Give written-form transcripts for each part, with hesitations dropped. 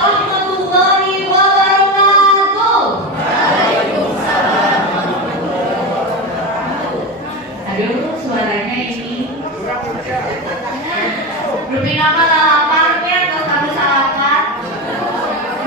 warahmatullahi wabarakatuh. Aduh, suaranya ini lebih nama lapangnya atau satu sahabat.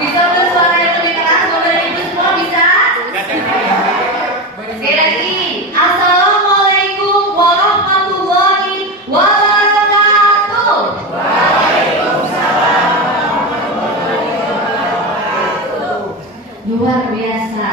Bisa udah suara yang lebih keras, boleh itu semua bisa? Sekali lagi, assalamualaikum warahmatullahi wabarakatuh. Luar biasa.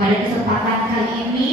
Pada kesempatan kali ini,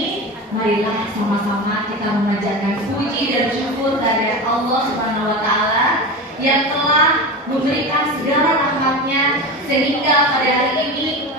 marilah sama-sama kita memanjatkan puji dan syukur kepada Allah Subhanahu wa Ta'ala yang telah memberikan segala rahmatnya sehingga pada hari ini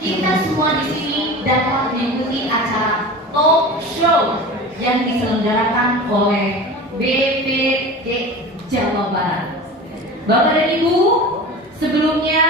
kita semua di sini dapat mengikuti acara talk show yang diselenggarakan oleh BPD Jawa Barat. Bapak dan Ibu, sebelumnya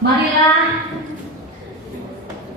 marilah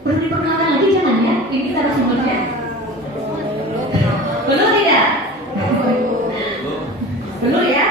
perlu diperkenalkan lagi jangan ya, ini narasumbernya. Belum tidak? Belum ya?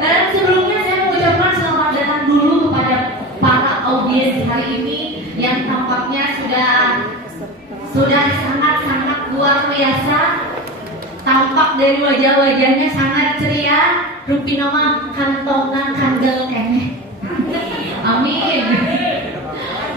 Dan sebelumnya saya mengucapkan selamat datang dulu kepada para audiens hari ini yang tampaknya sudah sangat-sangat luar biasa. Tampak dari wajah-wajahnya sangat ceria, rupi nama kantongan kandel keneh. Amin.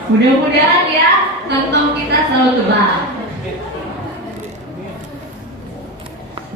Mudah-mudahan ya kantong kita selalu tebal.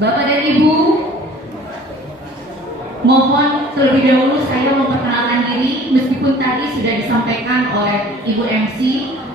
Bapak dan Ibu, mohon terlebih dahulu saya memperkenalkan diri meskipun tadi sudah disampaikan oleh Ibu MC.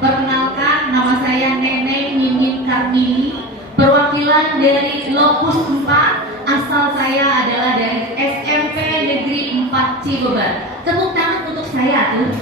Perkenalkan, nama saya Neneng Mimin Karmini, perwakilan dari Lokus 4. Asal saya adalah dari SMP Negeri 4 Cibobar. Tepuk tangan untuk saya tuh.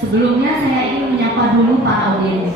Sebelumnya saya ingin menyapa dulu para audiens.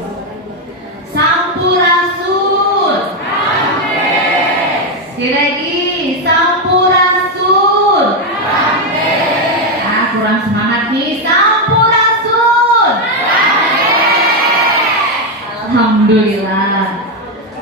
Sampurasun. Amin. Sekali lagi, Sampurasun. Amin. Ah, kurang semangat nih. Sampurasun. Amin. Alhamdulillah.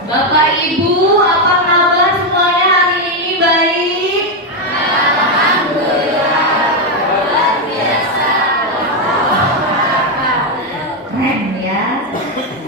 Bapak Ibu, apa kabar semuanya hari ini? Baik? Alhamdulillah. Luar biasa. Keren ya.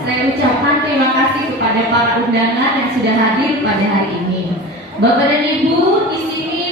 Saya ucapkan terima kasih kepada para undangan yang sudah hadir pada hari ini. Bapak dan Ibu, di sini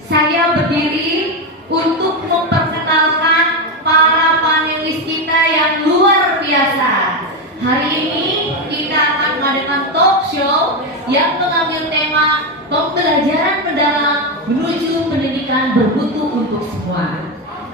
saya berdiri untuk memperkenalkan para panelis kita yang luar biasa. Hari ini kita akan mengadakan talk show yang mengambil tema pembelajaran mendalam menuju pendidikan bermutu untuk semua.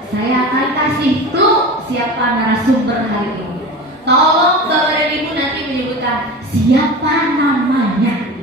Saya akan kasih clue siapa narasumber hari ini. Tolong Bapak dan Ibu nanti menyebutkan siapa namanya.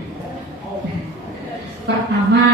Pertama,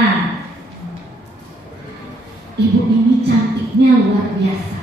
Ibu ini cantiknya luar biasa.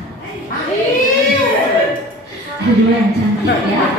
Aduh yang cantik ya.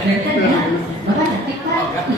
Kelihatan ya, Bapak cantik Pak.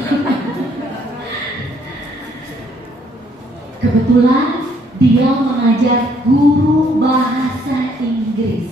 Kebetulan dia mengajar guru bahasa Inggris.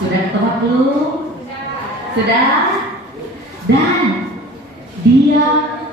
Sudah ketemu belum? Sudah? Dan dia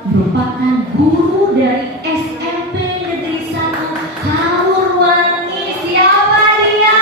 merupakan guru dari SMP Negeri 1 Haurwangi. Siapa dia?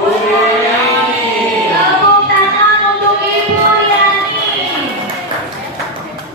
Ibu Yani. Tepuk tangan untuk Ibu Yani.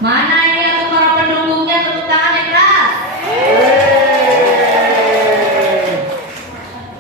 Mana ini untuk para pendukungnya, tepuk tangan yang keras.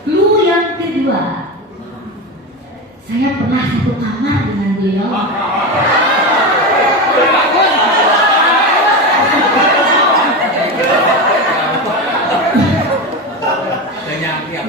Clue yang kedua, saya pernah satu kamar dengan beliau.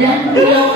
Dan beliau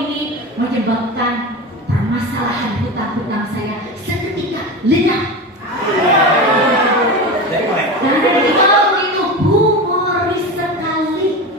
ini menyebabkan permasalahan hutang-hutang saya seketika lenyap. Dan beliau itu humoris sekali.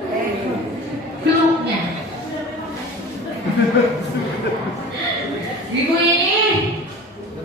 Clue-nya, Ibu ini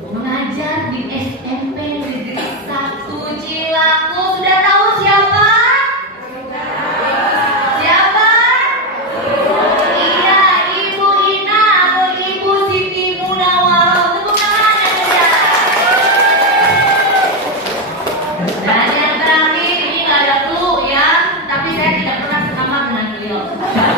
mengajar di SMP Negeri 1 Cilaku. Sudah tahu siapa? Siapa? Iya, Ibu Ina atau Ibu Siti Munawaroh. Tepuk tangan yang meriah.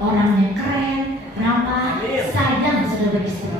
orangnya keren, ramah, sayang sudah beristri.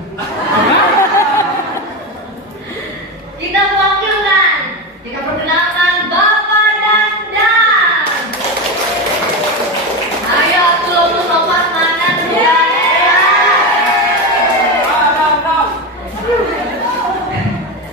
Kita perkenalkan Bapak Dandan. Ayo seluruh sobat makan ya.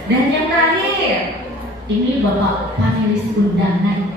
Dan yang terakhir, ini Bapak panelis undangan.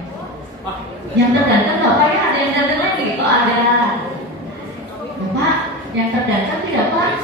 Yang terganteng Bapak ya, ada yang terganteng lagi? Oh ada. Bapak yang terganteng tidak Pak?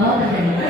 Oh terganteng.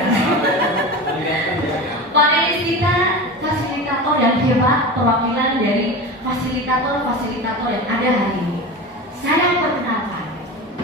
Panelis kita fasilitator yang hebat, perwakilan dari fasilitator-fasilitator yang ada hari ini. Saya perkenalkan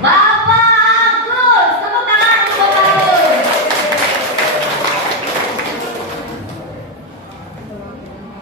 Bapak Agus, tepuk tangan untuk Bapak Agus.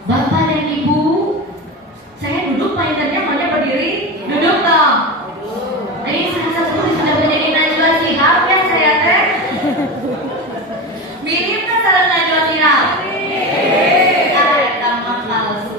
Bapak dan Ibu, saya duduk, mainannya maunya berdiri, duduk dong. Ini salah satu sudah menjadi Najwa Shihab ya saya teh. Mirip kan salah Najwa Shihab? Ada gampang palsu.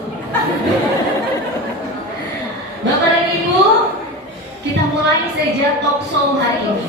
Bapak dan Ibu, kita mulai saja talk show hari ini.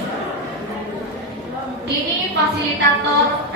Ini fasilitator,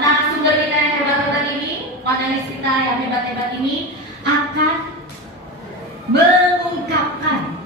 narasumber kita yang hebat-hebat ini, panelis kita yang hebat-hebat ini akan mengungkapkan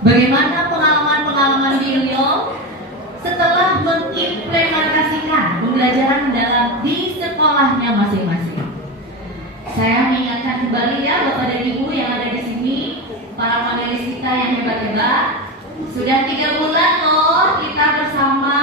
bagaimana pengalaman-pengalaman beliau setelah mengimplementasikan pembelajaran dalam di sekolahnya masing-masing. Saya mengingatkan kembali ya Bapak dan Ibu yang ada di sini, para panelis kita yang hebat-hebat. Sudah 3 bulan loh kita bersama.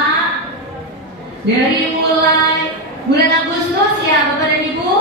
Dari mulai bulan Agustus ya Bapak dan Ibu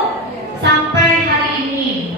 sampai hari ini.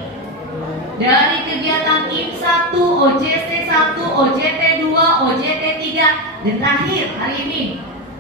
Dari kegiatan IM 1, OJT 1, OJT 2, OJT 3 dan terakhir hari ini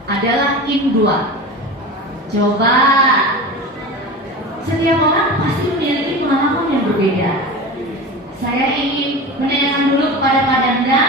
adalah IM 2. Coba, setiap orang pasti memiliki pengalaman yang berbeda. Saya ingin menanyakan dulu kepada Pak Danda,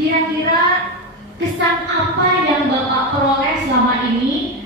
kira-kira kesan apa yang Bapak peroleh selama ini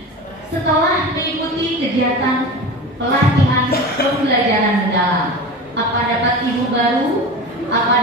setelah mengikuti kegiatan pelatihan pembelajaran mendalam? Apa dapat ilmu baru? Apa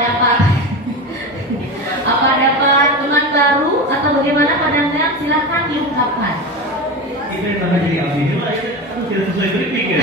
dapat teman baru? Atau bagaimana Pak Danda? Silakan diungkapkan. Itu yang tengah jadi abdi itu lah, itu tidak sesuai briefing ya.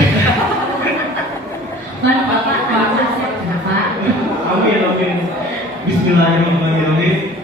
Mana Bapak terima kasih kenapa? Amin. Bismillahirrahmanirrahim.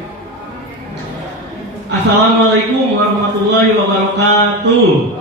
Assalamualaikum warahmatullahi wabarakatuh.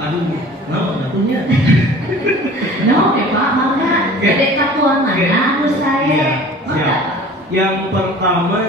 Aduh, punya. No, Pak, mangga. Dedek katuan mana? Aku saya. Siap. Yang pertama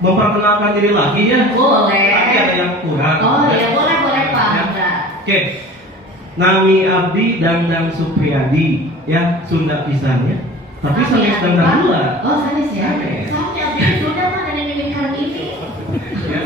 memperkenalkan diri lagi ya. Boleh. Tadi ada yang kurang. Oh ya boleh Pak. Ya. Oke. Nami Abdi Dandang Supriyadi ya, Sunda pisannya. Tapi sanes Dandang pula. Oh sanes ya. Sanes. Abdi Sunda mah ada yang kali ini. Ya.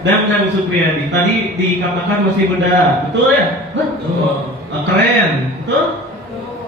Dandang Supriyadi tadi dikatakan masih muda, betul ya? Betul. Keren, betul?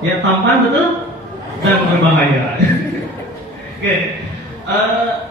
Ya tampan betul? Dan berbahaya. Oke.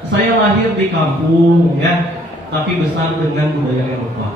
Saya lahir di kampung ya, tapi besar dengan budaya Eropa.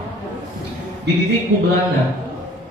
Dididik ku Belanda,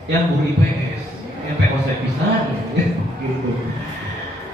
yang ku IPS, yang POC pisan, gitu.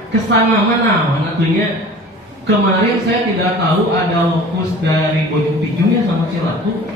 Kesana mana atunya. Kemarin saya tidak tahu ada lokus dari Bojong Tinju ya sama Cilatu.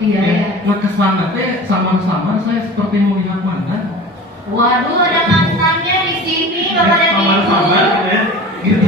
Iya. Ya. Nah kesana teh sama-sama saya seperti melihat mantan. Waduh ada mantannya di sini Bapak dan Ibu. Sama-sama ya. Gitu.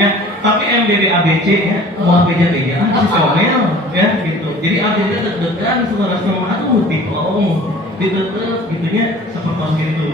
Ya, tapi MDD ABC ya, mau beda-beda si Somel ya gitu. Jadi ABC deg-degan saudara sama aduh ditutup gitunya seperti itu.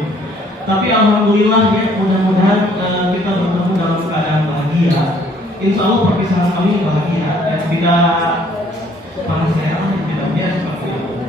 Tapi alhamdulillah ya, mudah-mudahan kita bertemu dalam keadaan bahagia. Insya Allah perpisahan kami bahagia ya, tidak panas ya, tidak biasa seperti itu.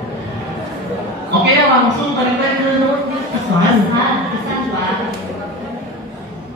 Oke, langsung tadi ke kesan Pak.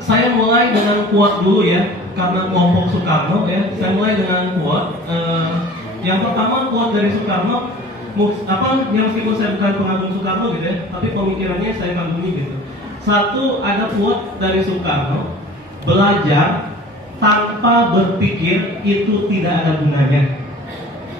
Saya mulai dengan quote dulu ya, karena kelompok Soekarno ya. Saya mulai dengan quote. Yang pertama quote dari Soekarno, yang meskipun saya bukan pengagum Soekarno gitu ya, tapi pemikirannya saya kagumi gitu. Satu, ada quote dari Soekarno, belajar tanpa berpikir itu tidak ada gunanya.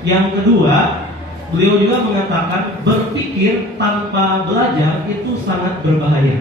Yang kedua, beliau juga mengatakan berpikir tanpa belajar itu sangat berbahaya.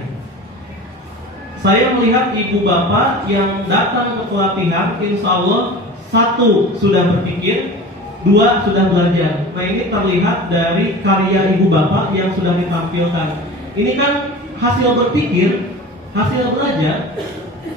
Saya melihat ibu bapak yang datang ke pelatihan, insya Allah satu sudah berpikir, dua sudah belajar. Nah ini terlihat dari karya ibu bapak yang sudah ditampilkan. Ini kan hasil berpikir, hasil belajar.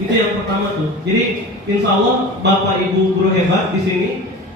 Itu yang pertama tuh. Jadi insya Allah bapak ibu guru hebat di sini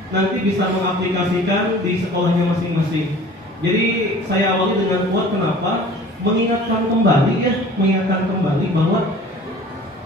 nanti bisa mengaplikasikan di sekolahnya masing-masing. Jadi saya awali dengan kuat kenapa? Mengingatkan kembali bahwa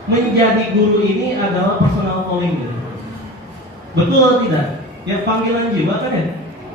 menjadi guru ini adalah personal calling. Betul tidak? Ya panggilan jiwa kan ya?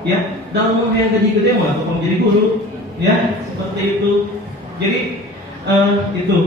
Ya dalam umur yang gede mah untuk menjadi guru, ya seperti itu. Jadi itu.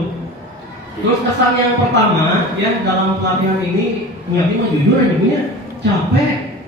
Terus kesan yang pertama ya dalam pelatihan ini, Nyabi mah jujur aja punya capek.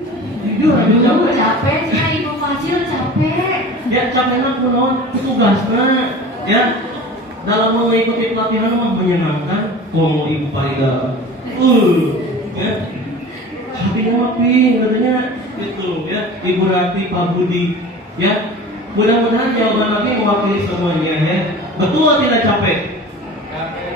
Jujur capek sih ibu Fazil capek. Ya capeknya kunaon tugasnya ya dalam mengikuti pelatihan mah menyenangkan. Mau ibu Farida, ya hatinya mapi katanya itu ya Ibu Rati, Pak Budi, ya mudah-mudahan jawaban Nabi mewakili semuanya ya. Betul tidak capek?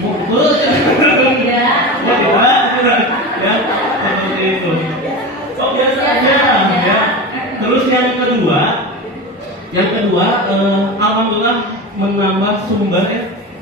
Betul ya, ya seperti itu. Oh biasa aja ya. Terus yang kedua, alhamdulillah menambah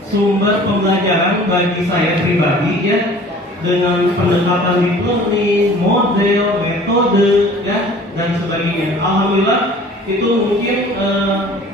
sumber pembelajaran bagi saya pribadi ya, dengan pendekatan diplomi, model, metode ya dan sebagainya. Alhamdulillah itu mungkin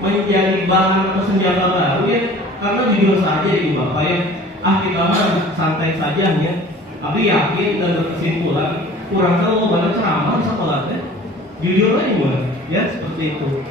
menjadi bahan atau senjata baru ya, karena jujur saja ibu bapak ya, kita mah santai saja ya. Tapi yakin dan berkesimpulan kurang tahu banget ceramah di sekolah ya. Jujur aja ya seperti itu.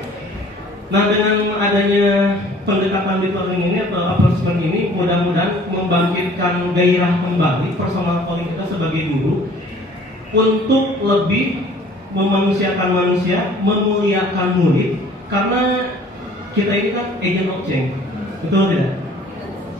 Nah dengan adanya pendekatan deep learning ini atau approachment ini mudah-mudahan membangkitkan gairah kembali personal calling kita sebagai guru untuk lebih memanusiakan manusia, memuliakan murid, karena kita ini kan agent of change, betul tidak?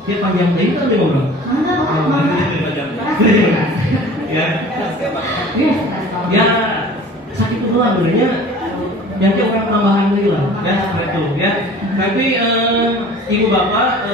Ya panjang tadi kan dia ngomong. Ya sakit dulu sebenarnya. Jadi orang tambahan dulu lah, ya seperti itu ya. Tapi ibu bapak,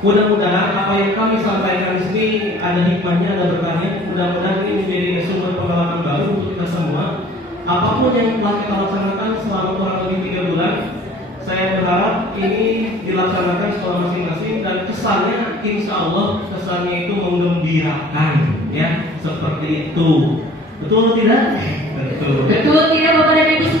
mudah-mudahan apa yang kami sampaikan di sini ada hikmahnya, ada berkahnya. Mudah-mudahan ini menjadi sumber pengalaman baru untuk kita semua. Apapun yang telah kita laksanakan selama kurang lebih 3 bulan, saya berharap ini dilaksanakan sekolah masing-masing dan kesannya, insya Allah kesannya itu menggembirakan, ya seperti itu. Betul tidak? Betul. Betul tidak Bapak dan Ibu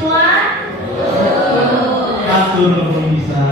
semua? Betul. Bisa.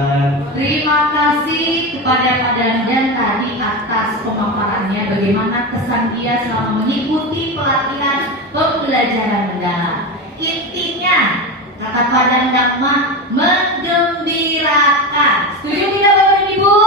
Terima kasih kepada Pak Dandan tadi atas pemaparannya bagaimana kesan dia selama mengikuti pelatihan pembelajaran mendalam. Intinya kata Pak Dandan mah menggembirakan. Setuju tidak Bapak dan Ibu?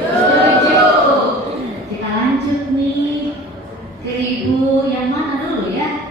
Setuju. Kita lanjut nih ke Ibu yang mana dulu ya?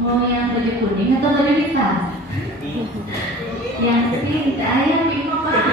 Mau yang baju kuning atau baju hitam? Yang pink, ayam bingung Pak.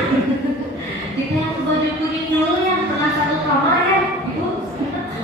Kita yang baju kuning dulu yang pernah satu kamar ya, Ibu.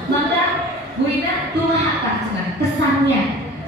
Maka Bu Ina tuahakan sekarang kesannya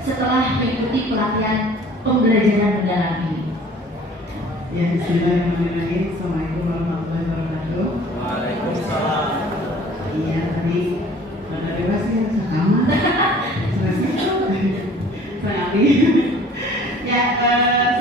setelah mengikuti pelatihan pembelajaran mendalam ini. Ya, bismillahirrahmanirrahim. Assalamualaikum warahmatullahi wabarakatuh. Waalaikumsalam. Iya, tadi pada bebas ya, sama. Ya,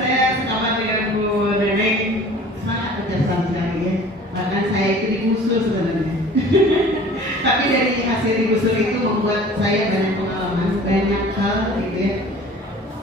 saya sekamar dengan Bu Neneng, sangat berkesan sekali ya. Bahkan saya itu digusur sebenarnya. Tapi dari hasil digusur itu membuat saya banyak pengalaman, banyak hal gitu ya.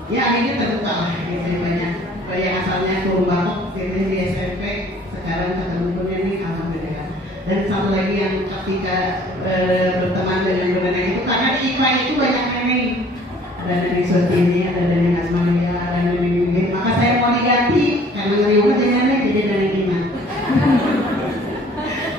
Ya akhirnya terbuka lah gitu, banyak asalnya turun batok gitu di SMP, sekarang ketemu Bu Neneng, alhamdulillah. Dan satu lagi yang ketika berteman dengan Bu Neneng itu, karena di IPA itu banyak neneng. Ada dari Sotini, ada dari Asmalia, ada dari Bibit. Maka saya mau diganti karena dari rumah jadi dari Dima.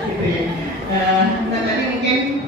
Gitu ya. Dan tadi mungkin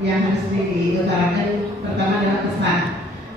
yang harus diutarakan pertama adalah pesan.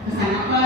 Pesan apa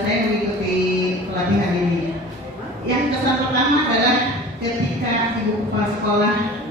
saya mengikuti pelatihan ini? Yang kesan pertama adalah ketika ibu kepala sekolah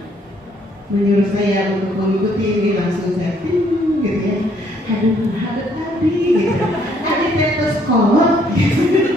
menyuruh saya untuk mengikuti ini, langsung saya gitu ya. Aduh tadi gitu. Tadi tetes kolot gitu.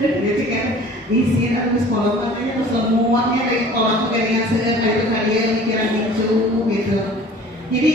Jadi kan isi terus kolom katanya terus semuanya dari kolom dengan segan itu kalian mikiran hijau gitu. Jadi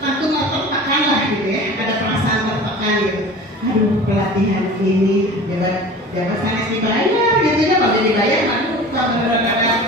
aku nggak tertekan lah gitu ya, ada perasaan tertekan gitu. Aduh pelatihan ini jabat sanes dibayar gitu ya, kalau dibayar aduh kadang-kadang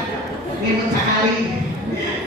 ngemut sekali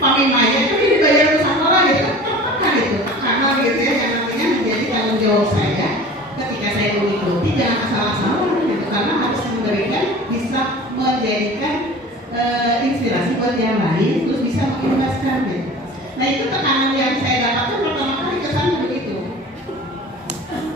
pakai maya tapi dibayar bersama orang gitu tertekan gitu, karena gitu ya yang namanya menjadi tanggung jawab saya ketika saya mengikuti jangan asal-asalan gitu, karena harus memberikan bisa menjadikan inspirasi buat yang lain terus bisa mengimbaskan gitu. Nah itu tekanan yang saya dapatkan pertama kali kesannya begitu.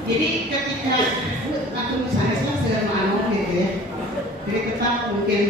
Jadi ketika aku misalnya sedang menganu gitu ya, jadi tetap mungkin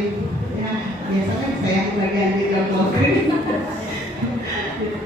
ya biasa kan saya bagian di dalam polri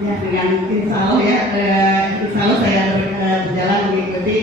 ya dengan insya Allah saya berjalan mengikuti,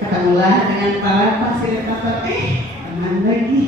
ketemulah dengan para fasilitator teman lagi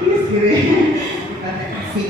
yes gitu ya, kita kasih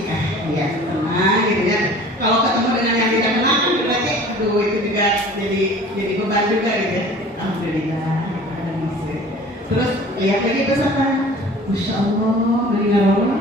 ya tenang gitu ya. Kalau ketemu dengan yang tidak kenal kan berarti aduh itu juga jadi beban juga gitu ya. Alhamdulillah ada bisa. Terus lihat lagi peserta, Masya Allah, mendengar Allah.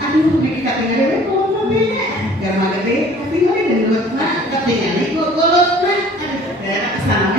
Aduh, kita tinggal di mobilnya, gak gede, tinggal di luar mana, tinggal di golok mana, daerah kesana.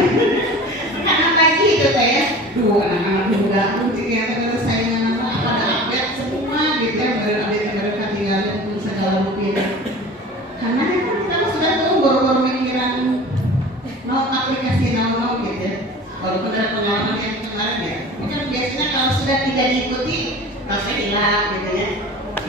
Karena lagi itu kayak, dua anak-anak muda, yang terus saya pada update semua gitu ya, mereka tinggal di segala mungkin. Karena kan kita sudah tahu baru-baru mikiran aplikasi no gitu ya. Walaupun ada pengalaman yang kemarin ya, mungkin biasanya kalau sudah tidak diikuti rasanya hilang gitu ya.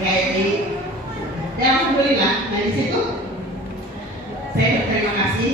Ya ini, dan alhamdulillah. Nah di situ saya berterima kasih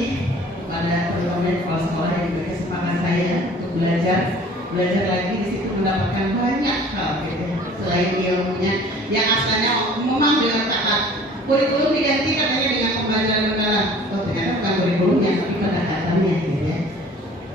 kepada teman-teman kepala sekolah yang diberi kesempatan saya untuk belajar lagi di situ, mendapatkan banyak hal gitu ya. Selain ilmunya yang asalnya memang dengan kakak kurikulum diganti katanya dengan pembelajaran mendalam. Oh ternyata bukan kurikulumnya tapi pendekatannya gitu ya.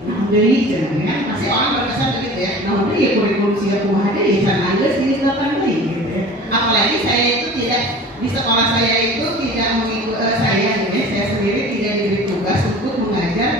Nah beli jangan pasti orang berkesan begitu ya. Nah ya kurikulum siap ada ya jangan ada sini silakan lagi gitu ya. Apalagi saya itu tidak di sekolah saya itu tidak mengikut saya gitu ya. Saya sendiri tidak diberi tugas untuk mengajar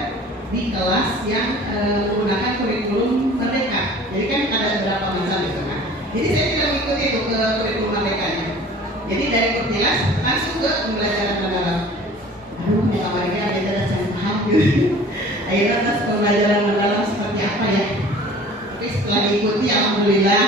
di kelas yang menggunakan kurikulum merdeka. Jadi kan ada beberapa macam itu kan. Jadi saya tidak mengikuti itu ke kurikulum merdekanya. Jadi dari pertilas langsung ke pembelajaran mendalam. Aduh, awalnya ada saya paham gitu. Akhirnya atas pembelajaran mendalam seperti apa ya. Tapi setelah diikuti, alhamdulillah,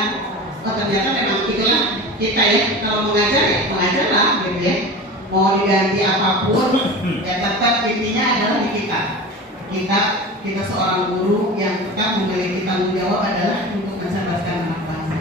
oh ternyata memang itulah kita ya. Kalau mengajar ya mengajarlah gitu ya. Mau diganti apapun, ya tetap intinya adalah di kita. Kita seorang guru yang tetap memiliki tanggung jawab adalah untuk mencerdaskan anak bangsa.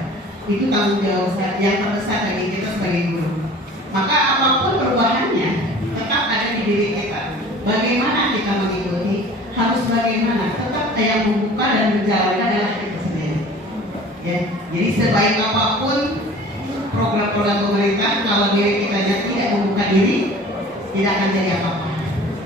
Itu tanggung jawab yang terbesar bagi kita sebagai guru. Maka apapun perubahannya tetap ada di diri kita. Bagaimana kita mengikuti, harus bagaimana, tetap yang membuka dan menjalankan adalah kita sendiri. Ya, jadi sebaik apapun program-program pemerintah, kalau diri kita tidak membuka diri, tidak akan jadi apa-apa.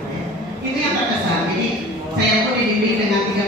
Ya, itu yang terkesan. Jadi saya pun dididik dengan 3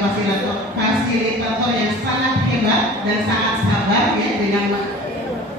fasilitator yang sangat hebat dan sangat sabar ya, dengan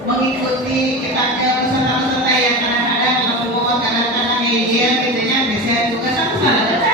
mengikuti kitabnya peserta-peserta yang kadang-kadang ngomong, kadang-kadang ngejel gitu ya, biasanya juga satu salah gitu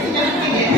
itu jangan gitu ya,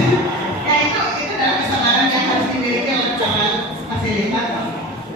itu dalam kesabaran yang harus dimiliki oleh seorang fasilitator.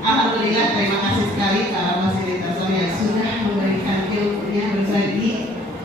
Alhamdulillah, terima kasih sekali para fasilitator yang sudah memberikan ilmunya, berbagi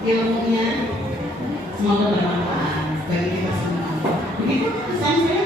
ilmunya, semoga bermanfaat bagi kita semua. Begitu pesan saya.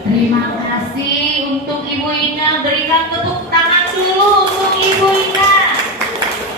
Terima kasih untuk Ibu Ina, berikan tepuk tangan dulu untuk Ibu Ina.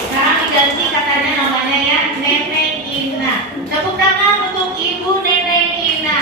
Sekarang diganti katanya namanya ya, Neneng Ina. Tepuk tangan untuk Ibu Neneng Ina.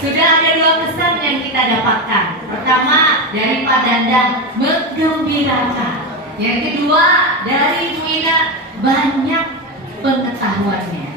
Sudah ada 2 pesan yang kita dapatkan. Pertama dari Pak Dandang, menggembirakan. Yang kedua dari Ibu Ina, banyak pengetahuannya.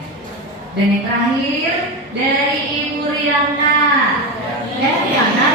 Dan yang terakhir dari Ibu Riana. Riana.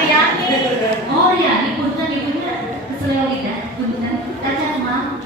Oh ya, punten ibunya keseleo lidah, punten. Cacat mam.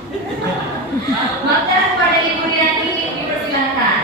Maka pada Ibu Riana ini dipersilakan.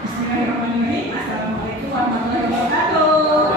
Bismillahirrahmanirrahim. Assalamualaikum warahmatullahi wabarakatuh.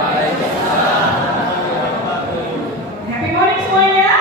Happy morning semuanya.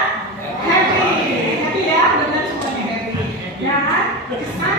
Happy ya, benar semuanya happy. Dan kesan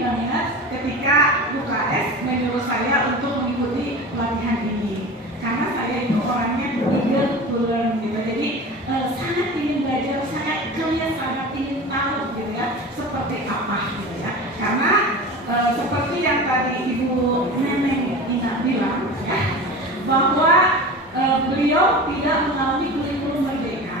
beliau tidak mengalami kurikulum merdeka.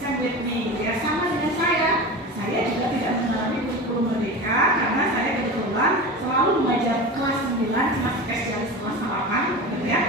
Stand with me, ya sama dengan saya. Saya juga tidak mengalami kurikulum merdeka karena saya kebetulan selalu mengajar kelas 9, masih spesialis kelas 8, gitu ya.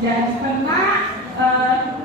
Dan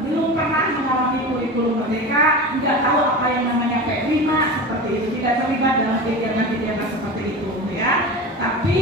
belum pernah mengalami kurikulum merdeka, tidak tahu apa yang namanya P5 seperti itu, tidak terlibat dalam kegiatan-kegiatan seperti itu, ya. Tapi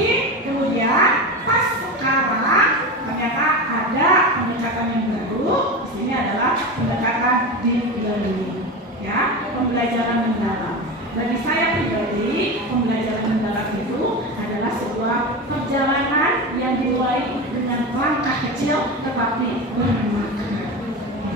kemudian pas sekarang ternyata ada pendekatan yang baru. Di sini adalah pendekatan deep learning, ya, pembelajaran mendalam. Bagi saya pribadi, pembelajaran mendalam itu adalah sebuah perjalanan yang dimulai dengan langkah kecil tetapi bermakna.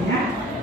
Ya.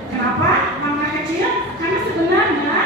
Kenapa langkah kecil? Karena sebenarnya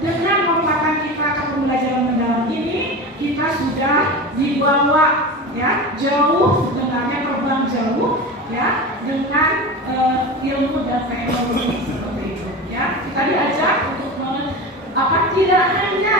dengan lompatan kita ke pembelajaran mendalam ini, kita sudah dibawa ya jauh, sebenarnya terbang jauh ya dengan ilmu dan teknologi seperti itu. Ya, kita diajak untuk tidak hanya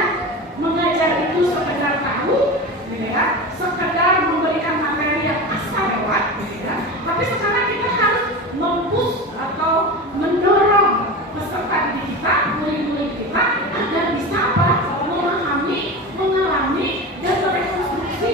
mengajar itu sekedar tahu, gitu ya, sekedar memberikan materi yang asal lewat, gitu ya. Tapi sekarang kita harus mempush atau mendorong peserta didik kita, murid-murid kita agar bisa apa? Memahami, mengalami dan merekonstruksi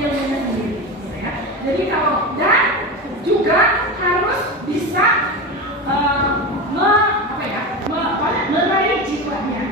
ilmunya sendiri, gitu ya. Jadi dan juga harus bisa meraih jiwanya.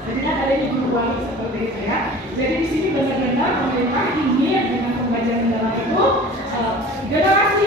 Jadi ada yang berubah seperti itu ya. Jadi di sini benar-benar pemerintah ingin dengan pembelajaran mendalam itu generasi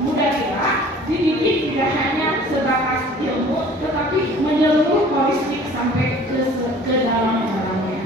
muda kita dididik tidak hanya sebatas ilmu, tetapi menyeluruh holistik sampai ke dalam-dalamnya.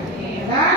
Dan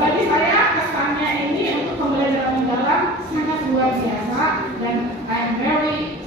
bagi saya kesannya ini untuk pembelajaran mendalam sangat luar biasa dan I'm very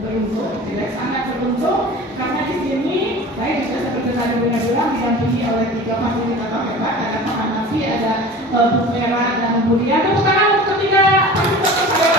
beruntung, sangat beruntung karena di sini saya juga seperti tadi bilang didampingi oleh 3 fasilitator hebat, ada Pak Hanafi, ada Bu Vera dan Bu Dia. Tepuk tangan untuk ketiga fasilitator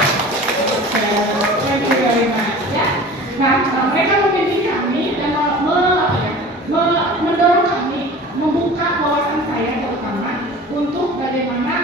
saya. Thank you very much. Ya. Nah, mereka membimbing kami dan mendorong kami membuka wawasan saya terutama untuk bagaimana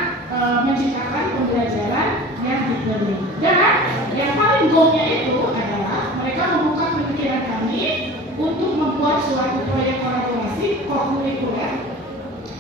menciptakan pembelajaran yang diperlukan. Dan yang paling goalnya itu adalah mereka membuka pemikiran kami untuk membuat suatu proyek kolaborasi kurikuler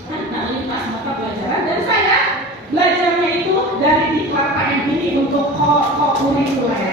tentang lintas mata pelajaran, dan saya belajarnya itu dari diklat PM ini untuk kurikuler.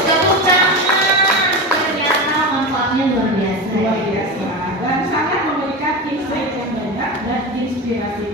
Tepuk tangan, ternyata manfaatnya luar biasa. Luar biasa dan sangat memberikan insight yang banyak dan inspirasi.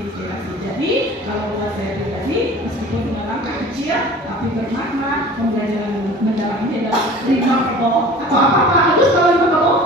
Jadi kalau buat saya pribadi, meskipun dengan langkah kecil tapi bermakna, pembelajaran mendalam ini adalah remarkable atau apa harus kalau remarkable?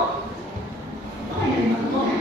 Oh ya remarkable ya.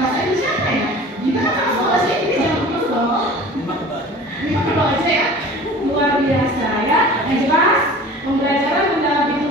Bahasa Indonesia apa ya? Kita kan langsung bahasa Inggris yang remarkable. Remarkable aja ya. Luar biasa ya. Yang jelas pembelajaran mendalam itu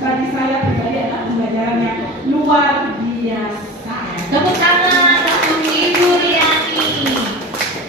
bagi saya pribadi adalah pembelajaran yang luar biasa. Tepuk tangan untuk Ibu Riani.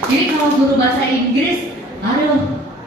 Jadi kalau guru bahasa Inggris,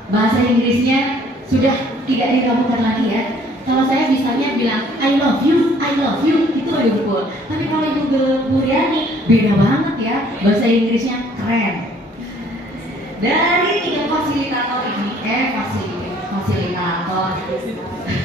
bahasa Inggrisnya sudah tidak diragukan lagi ya. Kalau saya bisanya bilang I love you, itu udah betul. Tapi kalau Ibu Riani beda banget ya, bahasa Inggrisnya keren. Dari 3 fasilitator ini, fasilitator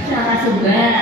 narasumber.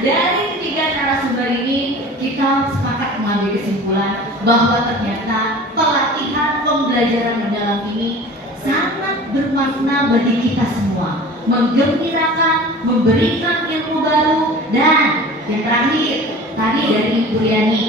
Dari 3 narasumber ini kita sepakat mengambil kesimpulan bahwa ternyata pelatihan pembelajaran mendalam ini sangat bermakna bagi kita semua, menggembirakan, memberikan ilmu baru, dan yang terakhir tadi dari Ibu Riani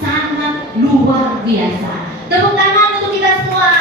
sangat luar biasa. Tepuk tangan untuk kita semua.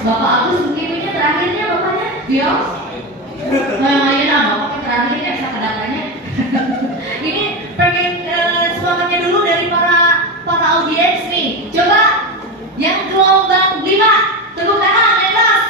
Bapak Agus mungkin ini terakhirnya bapaknya Dio. Nah, ya bapaknya terakhirnya kata-katanya. Ini pengen semangatnya dulu dari para audiens nih. Coba yang gelombang 5, tepuk tangan ya bos.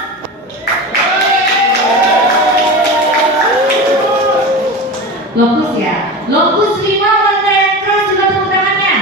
Lokus ya, lokus 5 warna yang keras juga tepuk tangannya.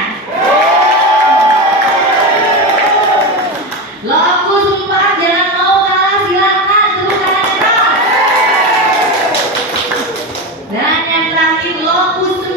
Lokus 4 jangan mau kalah, silakan tepuk tangannya keras. Dan yang terakhir lokus 9.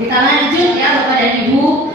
Kita lanjut ya Bapak dan Ibu.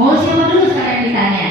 Mau siapa dulu sekarang yang ditanya?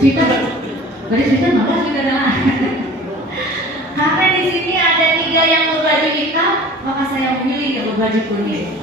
Sweeter? Berarti sweeter maka sweeter lah. Karena di sini ada 3 yang berbaju hitam, maka saya memilih yang berbaju kuning.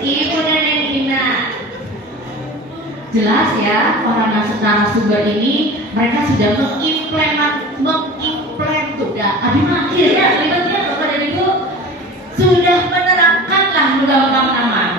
Ibu Nenek Ina. Jelas ya, para narasumber ini mereka sudah ribetnya Bapak dan Ibu sudah menerapkanlah mudah-mudahan aman,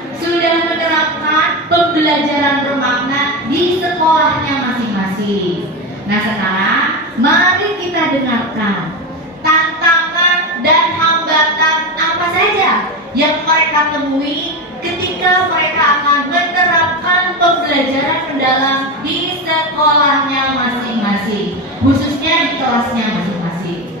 sudah menerapkan pembelajaran bermakna di sekolahnya masing-masing. Nah sekarang mari kita dengarkan tantangan dan hambatan apa saja yang mereka temui ketika mereka akan menerapkan pembelajaran mendalam di sekolahnya masing-masing, khususnya di kelasnya masing-masing.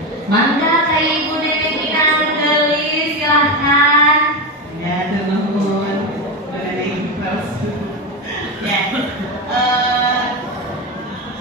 Mangga kayak Ibu Nenek Ina menulis, silahkan. Ya, teman-teman, dari terus. Ya,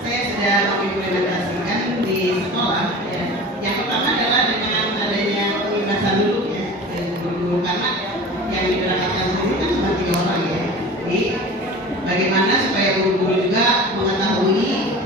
saya sudah mengimplementasikan di sekolah. Ya. Yang pertama adalah dengan adanya pembebasan dulu ya, guru-guru, karena yang diberangkatkan sendiri kan cuma 3 orang ya. Jadi bagaimana supaya guru-guru juga mengetahui.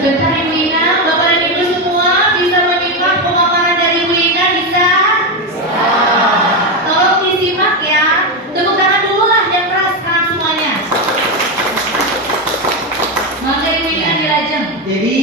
Sebentar Ibu Ina, Bapak dan Ibu semua bisa menyimak pemaparan dari Ibu Ina, bisa? Tolong disimak ya. Tepuk tangan dulu lah yang keras sekarang semuanya. Maka Ibu Ina dilajeng. Jadi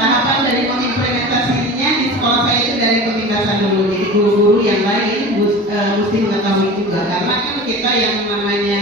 tahapan dari mengimplementasinya di sekolah saya itu dari pembebasan dulu. Jadi guru-guru yang lain mesti mengetahui juga, karena kan kita yang namanya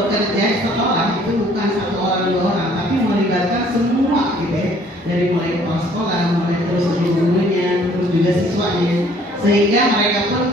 bekerja di sekolah itu bukan 1 orang 2 orang, tapi melibatkan semua gitu ya, dari mulai kepala sekolah, mulai terus guru-gurunya, terus juga siswanya, sehingga mereka pun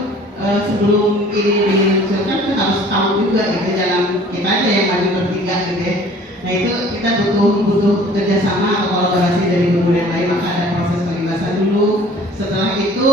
sebelum ini diluncurkan kita harus tahu juga gitu, jangan kita aja yang maju bertiga gitu ya. Nah itu kita butuh kerjasama atau kolaborasi dari guru yang lain, maka ada proses pembebasan dulu. Setelah itu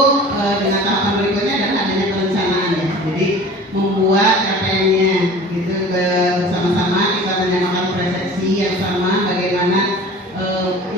dengan tahapan berikutnya adalah adanya perencanaan ya. Jadi membuat KPM-nya gitu bersama-sama, kita menyamakan persepsi yang sama, bagaimana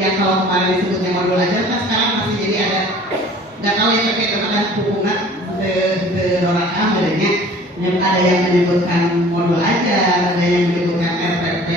yang kalau kemarin disebutnya modul aja kan sekarang masih jadi ada nggak tahu ya terkait dengan hubungan de doraka adanya. Ada yang menyebutkan modul aja, ada yang menyebutkan RPP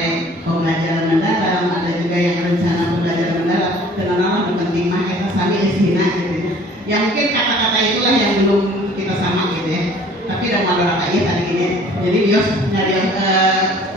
pembelajaran mendalam, ada juga yang rencana pembelajaran mendalam. Dan orang penting mah kita sami isina gitu. Ya mungkin kata-kata itulah yang belum kita sama gitu ya. Tapi udah modul apa ya tadi ini. Jadi bios nyari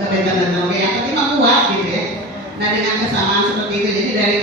kebetulan yang penting mah kuat gitu ya. Nah dengan kesamaan seperti itu, jadi dari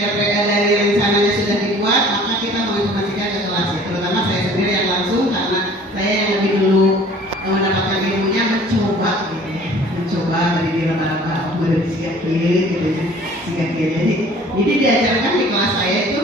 rencananya sudah dibuat, maka kita menginformasikan ke kelas ya. Terutama saya sendiri yang langsung, karena saya yang lebih dulu mendapatkan ilmunya, mencoba gitu ya, mencoba dari diraba-raba dari sisi kiri gitu ya, sisi kiri. Jadi diajarkan di kelas saya itu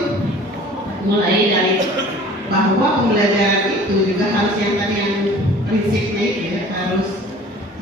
mulai dari bahwa pembelajaran itu juga harus yang tadi yang prinsipnya itu ya, harus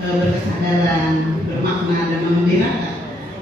berkesadaran, bermakna dan membirakan.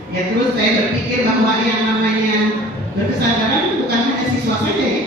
Ya terus saya berpikir bahwa yang namanya berkesadaran bukan hanya siswa saja ya.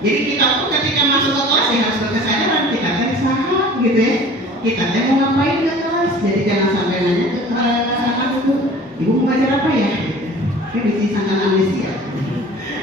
Jadi kita pun ketika masuk ke kelas ya harus berkesadaran, kita kan salah gitu ya. Kita mau ngapain ke kelas? Jadi jangan sampai nanya ke kelas itu, ibu mau ngajar apa ya? Kan bisa sangat amnesia.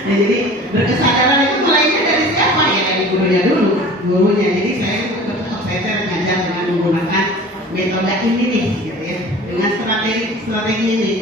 Nah, jadi berkesadaran itu mulainya dari siapa ya? Dari gurunya dulu, gurunya. Jadi saya ngajar dengan menggunakan metode ini nih, gitu ya, dengan strategi ini.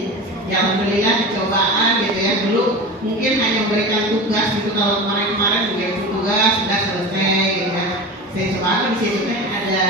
Ya alhamdulillah dicobaan gitu ya. Dulu mungkin hanya memberikan tugas gitu, kalau kemarin memberikan tugas sudah selesai gitu ya. Saya coba di situ kan ada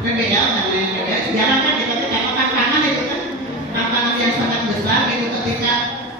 PBL dan lain-lain. Jarang kan kita karena tantangan itu kan tantangan yang sangat besar gitu ketika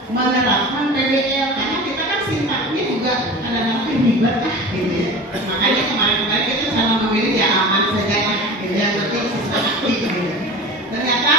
menerapkan PBL, karena kita kan sintaknya juga kadang-kadang ribet gitu ya. Makanya kemarin kita sama memilih ya aman saja gitu, yang penting siswa aktif gitu. Ternyata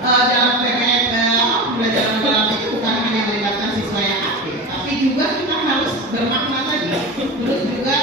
dalam PBL pembelajaran mendalam itu bukan hanya melibatkan siswa yang aktif, tapi juga kita harus bermakna tadi, terus juga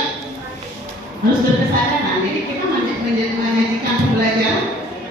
harus berkesadaran. Jadi kita menyajikan pembelajaran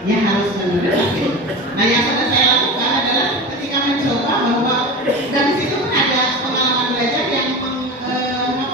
yang harus benar-benar gitu. Nah yang sudah saya lakukan adalah ketika mencoba bahwa dari situ pun ada pengalaman belajar yang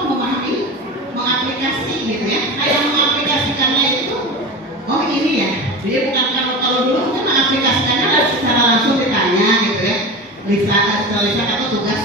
memahami, mengaplikasi gitu ya. Nah yang mengaplikasikannya itu, oh ini ya. Jadi bukan kalau dulu kan mengaplikasikannya secara langsung ditanya gitu ya. Lisa atau tugas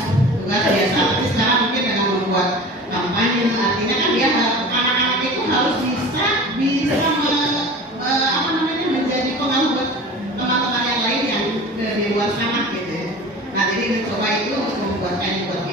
biasa. Tapi sekarang mungkin dengan membuat kampanye, artinya kan dia anak-anak itu harus bisa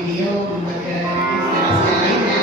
video, membuat inspirasi yang lainnya.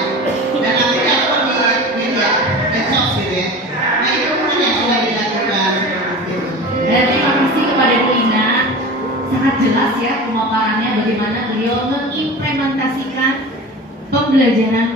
Dan akhirnya aku di media, medsos gitu ya. Nah itu mungkin yang sudah dilakukan. Gitu. Dan terima kasih kepada Bu Ina, sangat jelas ya pemaparannya bagaimana beliau mengimplementasikan pembelajaran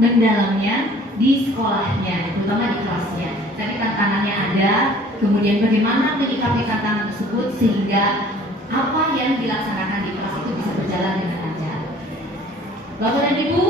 mendalamnya di sekolahnya, terutama di kelasnya. Tadi tantangannya ada, kemudian bagaimana menyikapi tantangan tersebut sehingga apa yang dilaksanakan di kelas itu bisa berjalan dengan lancar. Bapak dan Ibu,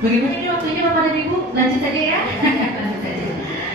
bagaimana ini waktunya Bapak dan Ibu? Lanjut saja ya. Lanjut saja.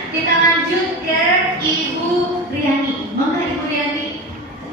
Kita lanjut ke Ibu Riani. Monggo Ibu Riani,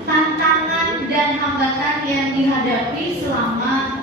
tantangan dan hambatan yang dihadapi selama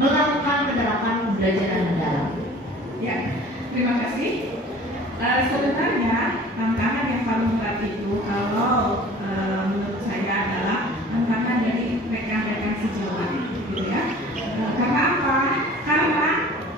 melakukan penerapan pembelajaran mendalam. Ya, terima kasih. Sebenarnya tantangan yang paling berat itu kalau menurut saya adalah tantangan dari rekan-rekan sejawat, gitu ya. Karena apa? Karena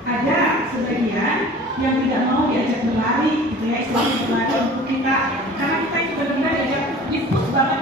ada sebagian yang tidak mau diajak berlari, gitu ya, istilahnya berlari untuk kita. Karena kita itu benar-benar diajak dipus banget,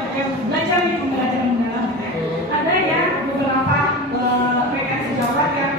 belajar di pembelajaran mendalam. Gitu ya. Ada yang beberapa rekan sejawat yang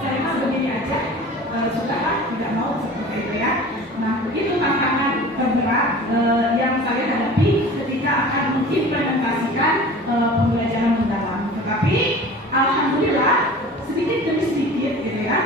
saya mah begini aja, sudahlah tidak mau seperti itu ya. Nah, itu tantangan terberat yang saya hadapi ketika akan mengimplementasikan pembelajaran mendalam. Tetapi alhamdulillah sedikit demi sedikit gitu ya,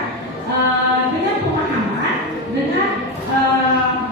dengan pemahaman, dengan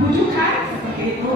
bujukan seperti itu,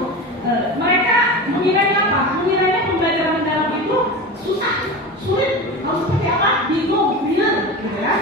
mereka mengiranya apa? Mengiranya pembelajaran mendalam itu susah, sulit, harus seperti apa? Bingung, gitu ya.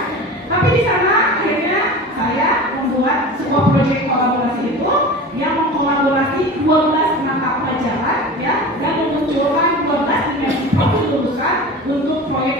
Tapi di sana akhirnya saya membuat sebuah proyek kolaborasi itu yang mengkolaborasi 12 mata pelajaran ya, dan memunculkan 12 dimensi profil lulusan untuk proyek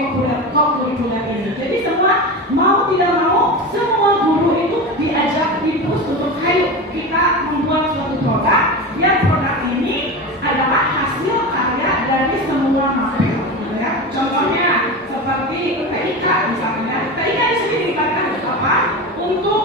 kurikuler ini. Jadi semua mau tidak mau, semua guru itu diajak dipus untuk ayo kita membuat suatu produk yang produk ini adalah hasil karya dari semua material. Ya. Contohnya seperti TIK misalnya. TIK di sini dikatakan untuk apa? Untuk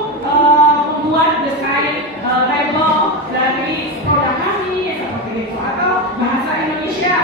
membuat desain label dari produk kami seperti itu, atau bahasa Indonesia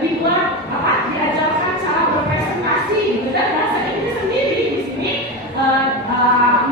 dibuat apa? Diajarkan cara berpresentasi gitu. Dan bahasa Inggris sendiri di sini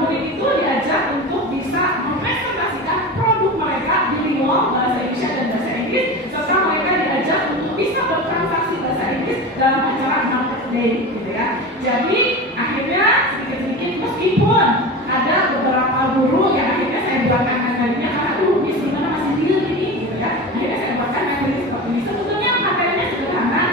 murid itu diajak untuk bisa mempresentasikan produk mereka bilingual bahasa Indonesia dan bahasa Inggris, serta mereka diajak untuk bisa bertransaksi bahasa Inggris dalam acara market day gitu ya. Jadi akhirnya sedikit-sedikit meskipun ada beberapa guru yang akhirnya saya buatkan materinya karena di mana masih diri ini gitu ya. Akhirnya saya buatkan materi seperti ini. Sebetulnya materinya sederhana,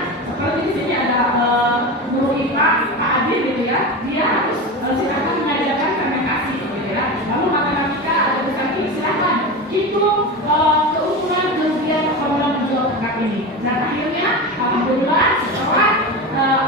seperti di sini ada guru IPA Pak Adil gitu ya. Dia harus silakan mengajarkan fermentasi gitu ya. Lalu matematika ada tulisan ini silakan hitung keuntungan kerugian performa menjual produk ini. Dan akhirnya alhamdulillah setelah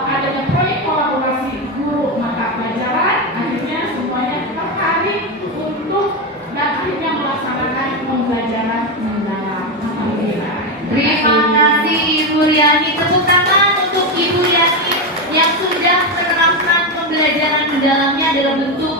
adanya proyek kolaborasi guru mata pelajaran, akhirnya semuanya tertarik untuk dan akhirnya melaksanakan pembelajaran mendalam. Alhamdulillah. Terima kasih Ibu Riani. Tepuk tangan untuk Ibu Riani yang sudah menerapkan pembelajaran mendalamnya dalam bentuk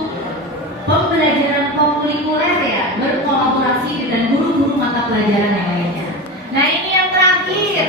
pembelajaran kurikuler ya, berkolaborasi dengan guru-guru mata pelajaran yang lainnya. Nah ini yang terakhir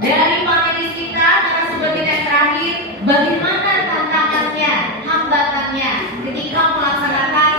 dari panelis kita, narasumber kita yang terakhir, bagaimana tantangannya, hambatannya ketika melaksanakan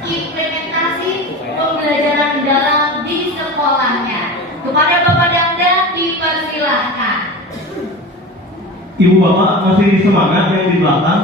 implementasi pembelajaran mendalam di sekolahnya. Kepada Bapak Damda dipersilahkan. Ibu bapak masih semangat yang di belakang?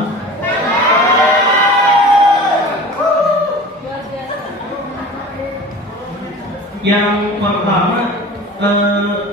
Yang pertama,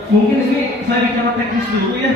mungkin ini saya bicara teknis dulu ya.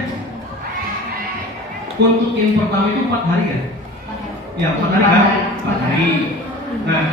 Untuk yang pertama itu 4 hari ya? Ya 4 hari kan? 4 hari. Nah,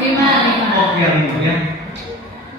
5. Oh ya ini ya.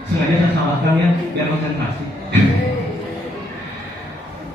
Sengaja saya salahkan ya, biar konsentrasi.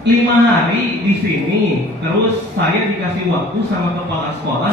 5 hari di sini, terus saya dikasih waktu sama kepala sekolah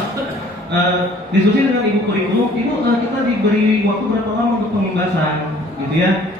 diskusi dengan ibu kurikulum. Ibu kita diberi waktu berapa lama untuk pembebasan, gitu ya?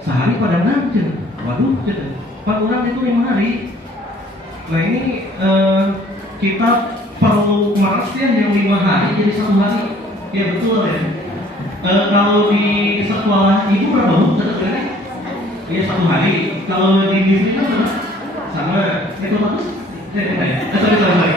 Sehari pada nanti. Waduh, 4 orang itu 5 hari. Nah ini kita perlu meres ya yang 5 hari jadi 1 hari. Ya betul ya. Kalau di sekolah ibu berapa bu? Ya 1 hari. Kalau di distrik kan sama itu bagus. Sorry.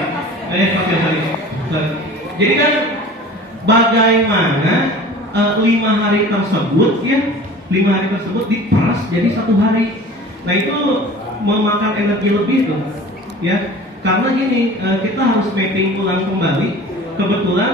Jadi kan bagaimana 5 hari tersebut ya, 5 hari tersebut diperas jadi 1 hari. Nah itu memakan energi lebih tuh, ya. Karena gini, kita harus mapping ulang kembali. Kebetulan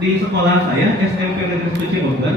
di sekolah saya SMP Negeri 1 Cibogor,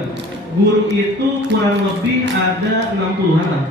guru itu kurang lebih ada 60-an lah,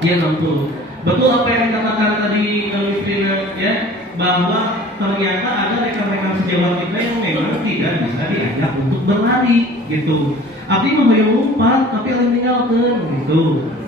ya 60. Betul apa yang dikatakan tadi Miss Rina ya, bahwa ternyata ada rekan-rekan sejawat kita yang memang tidak bisa diajak untuk berlari gitu. Abdi mah hoyong lompat tapi lain tinggalkeun gitu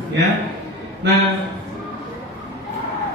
ya. Nah,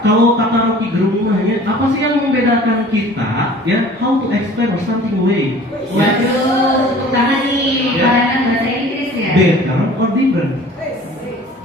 kalau kata Rocky Gerung nanya, apa sih yang membedakan kita ya, how to explain or something way? Waduh, karena nih karangan bahasa Inggris ya. Better or different?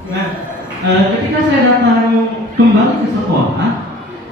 Nah, ketika saya datang kembali ke sekolah,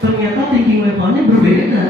ternyata thinking levelnya berbeda.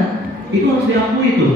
Itu harus diakui itu,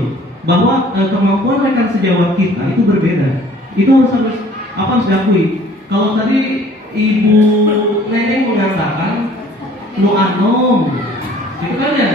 bahwa kemampuan rekan sejawat kita itu berbeda. Itu harus diakui. Kalau tadi Ibu Neneng mengatakan nu anom, itu kan ya,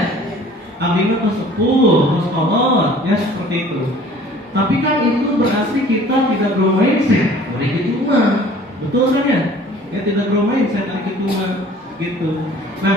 abdi mah sepuh, sekolot, ya seperti itu. Tapi kan itu berarti kita tidak grow mindset, boleh gitu mah, betul kan ya? Ya tidak grow mindset dari gitu mah, gitu. Nah,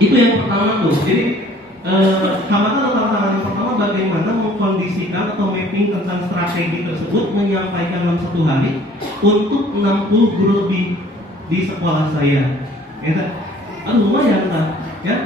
itu yang pertama tuh. Jadi tantangan pertama bagaimana mengkondisikan atau mapping tentang strategi tersebut menyampaikan dalam 1 hari untuk 60 guru lebih di sekolah saya. Ya, lumayan lah, ya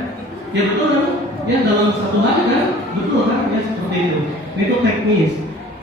betul kan? Ya dalam 1 hari kan, betul kan? Ya seperti itu. Itu teknis.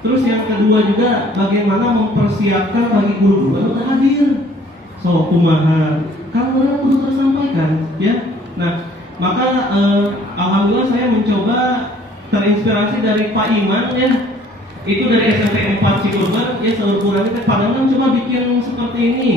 Terus yang kedua juga bagaimana mempersiapkan bagi guru-guru yang hadir. So kumaha, kan orang kudu tersampaikan, ya. Nah, maka alhamdulillah saya mencoba terinspirasi dari Pak Iman ya. Itu dari SMP 4 Cibogor ya, seukurannya padahal coba bikin seperti ini.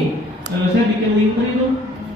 Saya bikin link itu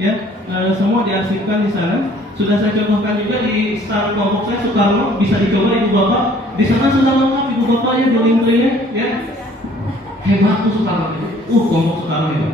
ya. Semua diarsipkan di sana. Sudah saya contohkan juga di start kelompok saya Soekarno, bisa dicoba Ibu Bapak. Di sana sudah lengkap Ibu Bapak ya di link ya. Hebat tuh Soekarno. Kelompok Soekarno ya.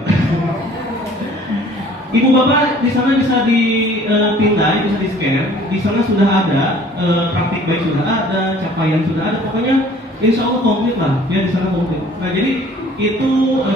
Ibu Bapak di sana bisa dipindai, bisa di-scan. Di sana sudah ada praktik baik sudah ada, capaian sudah ada. Pokoknya insya Allah komplit lah, ya di sana komplit. Nah jadi itu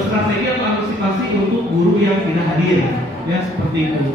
strategi atau antisipasi untuk guru yang tidak hadir, ya seperti itu.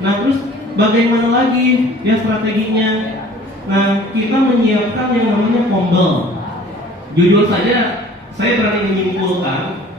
Nah terus bagaimana lagi ya strateginya? Nah kita menyiapkan yang namanya pombel. Jujur saja, saya berani menyimpulkan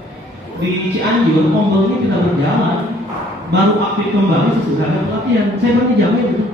di Cianjur pombelnya tidak berjalan. Baru aktif kembali sesudah ada pelatihan. Saya berarti jamin itu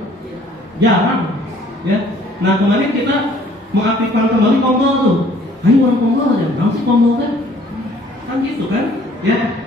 jarang, ya. Nah kemarin kita mengaktifkan kembali pombel tuh. Ayo orang pombel aja, langsung pombel kan gitu kan, ya.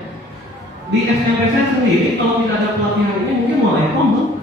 Di SMP saya sendiri kalau tidak ada pelatihan ini mungkin mulai pombel,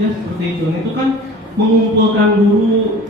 ya seperti itu. Itu kan mengumpulkan guru.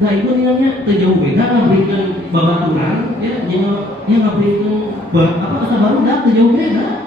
Nah itu nilainya terjauh beda, ngaberikan babaturan, ya, ngaberikan apa kata baru, dah terjauh beda.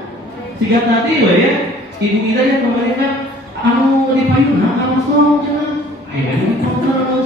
Jika tadi ya, Ibu Ida yang kemarin kan anu di payuna, anu song jangan, ayahnya kontrol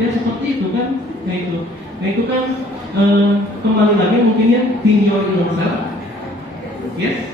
ya seperti itu kan, ya itu. Nah itu kan kembali lagi mungkin ya tinggal Indonesia, yes,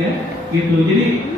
ya gitu. Jadi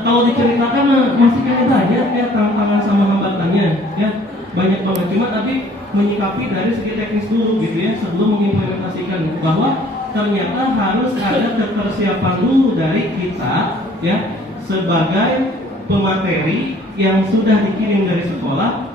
kalau diceritakan masih kayak banyak ya tantangan sama hambatannya, ya banyak banget. Cuma tapi menyikapi dari segi teknis dulu gitu ya sebelum mengimplementasikan bahwa ternyata harus ada ketersiapan dulu dari kita ya sebagai pemateri yang sudah dikirim dari sekolah.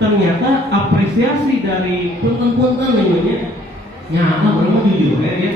Ternyata apresiasi dari punten-punten namanya nyata orang jujur ya.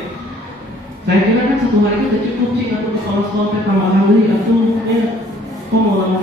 Saya kira kan 1 hari itu cukup sih atau sekolah-sekolah tambahan lagi atau ya kok mau lama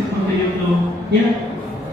seperti itu ya.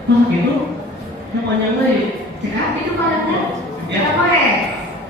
Nah gitu yang panjang lagi Cekap itu karakter. ya.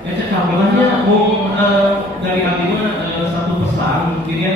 Ya cekap makanya mau dari Abimah 1 pesan mungkin ya,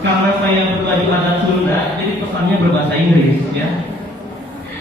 karena saya berbaju adat Sunda jadi pesannya berbahasa Inggris ya.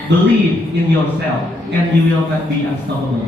Believe in yourself and you will not be unstoppable.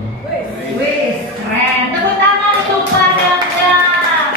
Wih, keren. Tepuk tangan untuk Pak Dadang.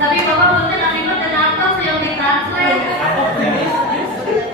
Tapi Bapak belum terlibat dan atas yang ditranslate.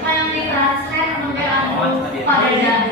Yang ditranslate sampai Pak Dadang.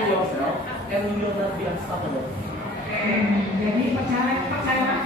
Jadi percayalah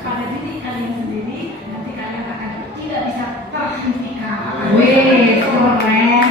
kepada diri kalian sendiri, nanti kalian akan tidak bisa terhentikan. Wih, keren.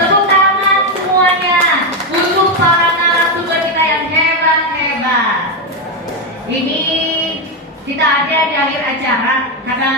Tepuk tangan semuanya untuk para narasumber kita yang hebat-hebat. Ini kita ada di akhir acara karena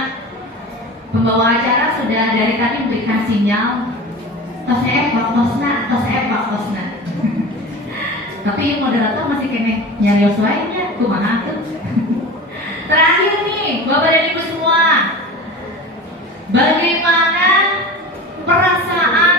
pembawa acara sudah dari tadi memberikan sinyal tos efak. Tapi moderator masih kene nyari sesuainya, kumaha tuh. Terakhir nih, Bapak dan Ibu semua, bagaimana perasaan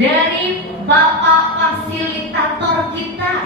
dari Bapak fasilitator kita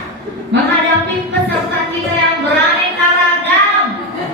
menghadapi peserta kita yang beraneka ragam?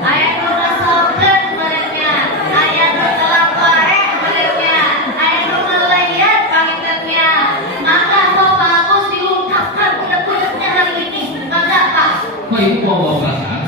Aya nu ngasorkeun benernya, aya nu ngelapare benernya, aya nu ngeleuyet pangintennya. Maka sok bagus diungkapkan unek-uneknya hari ini. Maka Pak. Kok ibu bawa perasaan?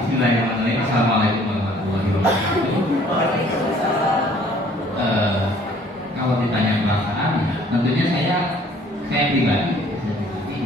Bismillahirrahmanirrahim. Assalamualaikum warahmatullahi wabarakatuh. Kalau ditanya perasaan, tentunya saya pribadi,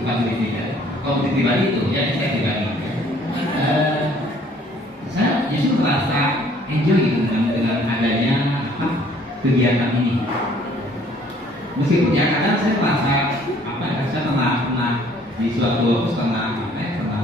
bukan diri tidak. Kalau diri pribadi itu ya saya pribadi. Saya justru merasa enjoy gitu dengan adanya kegiatan ini. Meskipun ya kadang saya merasa saya pernah di suatu pernah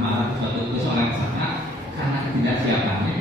marah suatu seorang peserta karena ketidaksiapannya.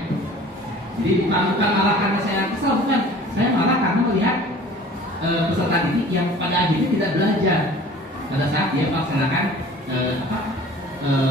Jadi bukan malah karena saya kesal, bukan. Saya malah karena melihat peserta didik yang pada akhirnya tidak belajar pada saat dia melaksanakan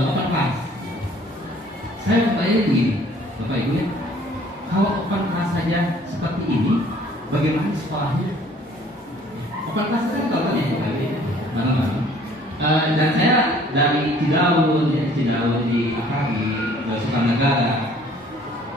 open class. Saya bertanya begini, Bapak Ibu ya, kalau open class saja seperti ini, bagaimana di sekolahnya? Open class kan kalau ya, malam-malam. Dan saya dari Cidaun di Sukanegara,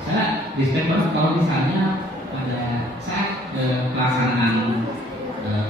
saya respect banget kalau misalnya pada saat pelaksanaan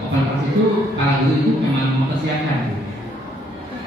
open class itu para guru itu memang mempersiapkan,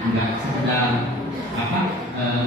enggak sekedar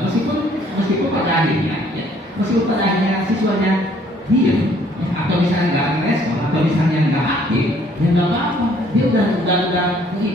meskipun pada akhirnya siswanya diam atau misalnya nggak ngerespon atau misalnya nggak aktif, ya nggak apa-apa, dia udah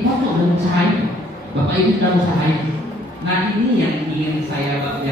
foto dan usahain. Bapak Ibu sudah usahain. Nah ini yang ingin Bapak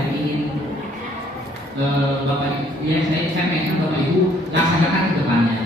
ya saya pengen Bapak Ibu laksanakan ke depannya.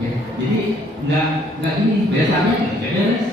Ya, jadi nggak ini biasanya beres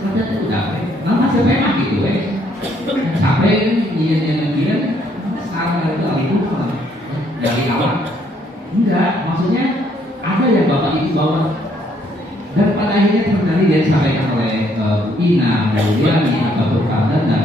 kerja itu udah nama siapa gitu sampai dia sekarang itu dari awal enggak, maksudnya ada yang Bapak Ibu bawa dan pada akhirnya sebenarnya dia disampaikan oleh Ina, Yuliani, atau Burkana dan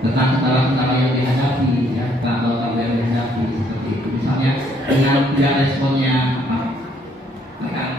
tentang kendala-kendala yang dihadapi, ya, kendala yang dihadapi seperti itu. Misalnya dengan tidak responnya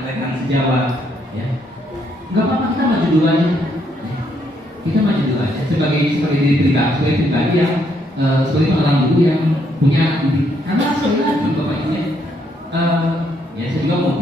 rekan sejawat, ya, nggak apa-apa kita maju dulu aja, ya. Kita maju dulu aja sebagai diri pribadi yang sebagai seorang guru yang punya karena sekali lagi Bapak Ibu ya saya juga mau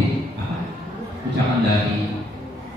ucapan dari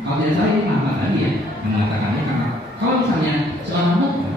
kalau tidak salah ini Pak tadi ya yang mengatakannya karena kalau misalnya seorang dokter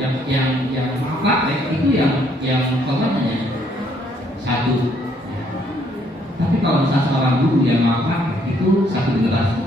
yang praktek itu yang korbannya satu ya. Tapi kalau misalnya seorang guru yang praktek itu satu generasi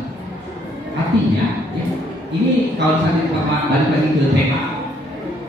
artinya ya ini kalau misalnya kita balik lagi ke tema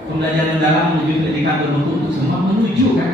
pembelajaran mendalam menuju pendidikan bermutu untuk semua menuju kan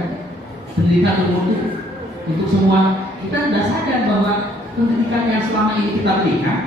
pendidikan bermutu untuk semua. Kita sudah sadar bahwa pendidikan yang selama ini kita berikan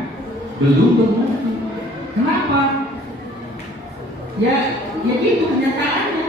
belum bermutu. Kenapa? Ya gitu kenyataannya.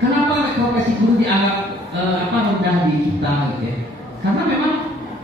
Kenapa profesi guru dianggap rendah di kita gitu ya? Karena memang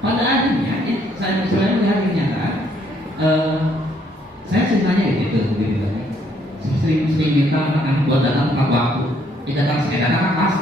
pada akhirnya ya, saya melihat kenyataan. Saya sebenarnya gitu sering minta anak buat datang tepat waktu. Saya datang pas,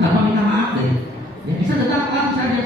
tanpa minta maaf deh. Ya bisa datang kan misalnya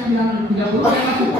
9.30 ya masuk.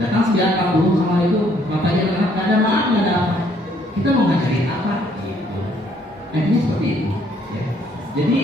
Datang 9.40 sama itu bapaknya nggak ada maaf, nggak ada apa. Kita mau ngajarin apa? Gitu. Ini seperti itu. Ya. Jadi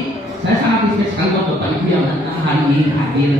saya sangat respect sekali buat Bapak Ibu yang datang hari ini hadir.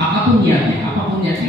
Apapun niatnya,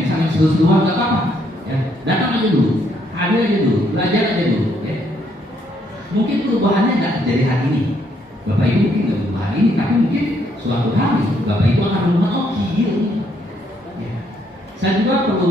misalnya seru-seruan nggak apa-apa. Ya, datang aja dulu, hadir aja dulu, belajar aja dulu. Ya. Mungkin perubahannya nggak terjadi hari ini. Bapak Ibu mungkin nggak berubah hari ini, tapi mungkin suatu hari Bapak Ibu akan berubah. Oh gila. Ya. Saya juga perlu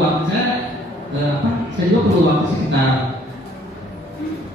waktu sekitar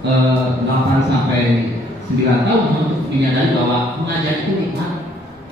8 sampai 9 tahun untuk menyadari bahwa mengajar itu nikmat,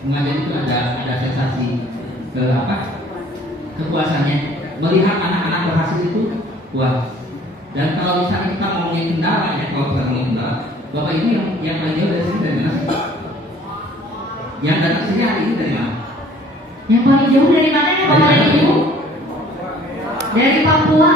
mengajar itu ada sensasi kepuasannya. Melihat anak-anak berhasil itu puas. Dan kalau misalnya kita ngomongin kendala ya, kalau kita ngomongin kendala, Bapak ini yang paling jauh dari sini dari mana? Yang datang sini hari ini dari mana? Yang paling jauh dari mana ya Bapak dan Ibu? Dari Papua.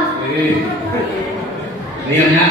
Realnya.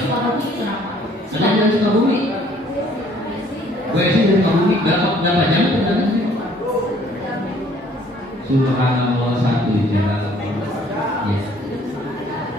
Sukabumi kenapa? Ada yang dari Sukabumi. Gue sih dari Sukabumi. Berapa jam itu datang sini? Subhanallah, 1 jam.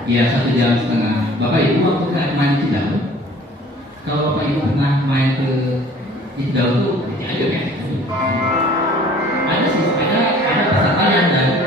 Ya 1 jam setengah. Bapak Ibu waktu main di Cidahu, kalau Bapak Ibu pernah main ke Cidahu tuh aja kan? Ada sih, ada peserta yang dari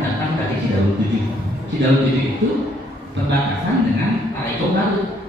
datang dari Cidahu 7. Cidahu 7 itu perbatasan dengan Pareko Baru,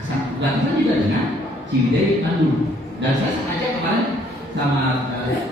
perbatasan juga dengan Ciwidey Bandung. Dan saya sengaja kemarin sama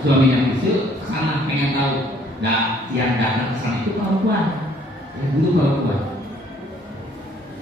suami yang kecil kesana pengen tahu. Nah, yang datang ke sana itu perempuan, dulu perempuan.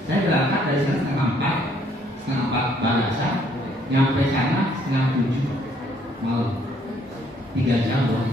Saya berangkat dari sana setengah 4 Barasa, nyampe sana setengah 7 malam, 3 jam loh.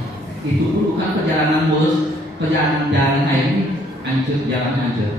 Itu dulu kan perjalanan mulus, perjalanan jalan kayak ini hancur, jalan hancur.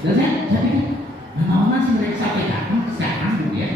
Dan saya pikir, mana sih mereka sampai datang ke sana gitu ya,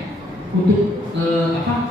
untuk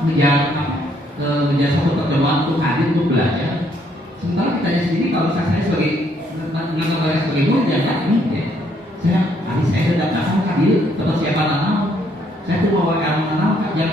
menjadi satu pertemuan untuk hadir untuk belajar. Sementara kita sendiri kalau saya sebagai menganggap saya sebagai murid ya, saya sudah datang hadir terus siapa tahu saya tuh mau mengenal yang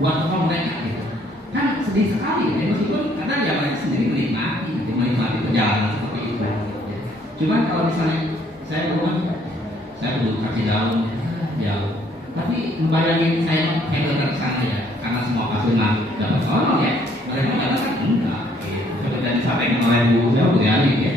buat apa mereka gitu. Kan sedih sekali ya, meskipun kadang ya mereka sendiri menikmati perjalanan seperti itu ya. Cuman kalau misalnya saya perlu kasih daun jauh, tapi membayangin saya datang ke sana ya, karena semua pasien dapat honor ya, mereka datang kan enggak gitu. Seperti yang disampaikan oleh Bu saya berani ya,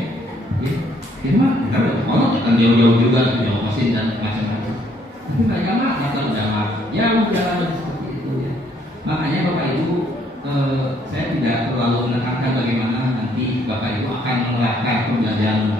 kita dapat honor kan jauh-jauh juga, jauh pasien dan macam-macam. Tapi mereka mah datang ya udah seperti itu ya. Makanya Bapak Ibu, saya tidak terlalu menekankan bagaimana nanti Bapak Ibu akan menerapkan pembelajaran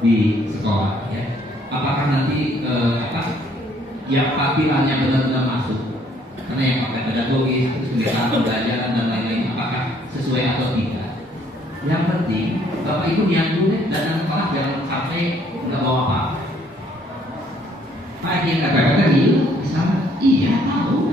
di sekolah ya. Apakah nanti pilihannya benar-benar masuk? Karena yang pakai pedagogis, terus kebiasaan pembelajaran dan lain-lain, apakah sesuai atau tidak? Yang penting Bapak Ibu niat dulu dan sekolah jangan sampai nggak bawa apa. Pak yang kata-kata di sana, iya tahu.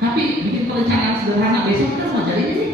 Tapi bikin perencanaan sederhana, besok kita ngajarin ini.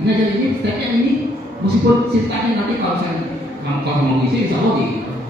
Ngajarin ini, stepnya ini. Meskipun sistemnya nanti kalau saya mau ngisi, insya Allah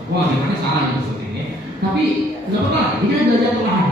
wah jangan salah itu seperti ini. Tapi nggak apa-apa, ini kan belajar perlahan.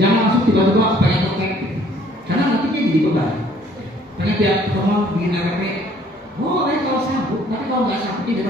Jangan langsung tiba-tiba pengen topik, karena nantinya jadi beban. Pengen tiap pertemuan bikin RP, kalau sanggup, tapi kalau nggak sanggup kita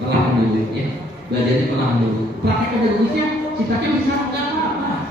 perlahan dulu ya. Belajarnya perlahan dulu. Praktek pedagogisnya, sifatnya bisa nggak apa-apa.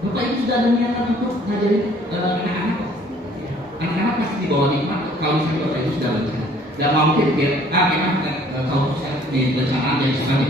Bapak Ibu sudah ada niatan untuk ngajarin anak-anak kok. Anak-anak pasti dibawa nikmat kalau misalnya Bapak Ibu sudah belajar. Dan mau mungkin memang kalau saya di perencanaan yang sekali.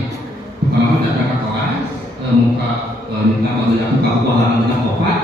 Pertama datang ke kelas, minta buka halaman dengan kopak,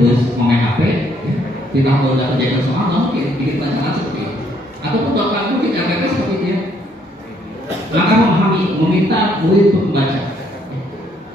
terus main HP, kita kalau udah kerjakan soal, mungkin bikin perencanaan seperti itu. Ataupun Bapak Ibu bikin RPP seperti itu ya. Langkah memahami, meminta murid untuk membaca.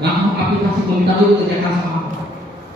Langkah aplikasi meminta murid kerjakan soal.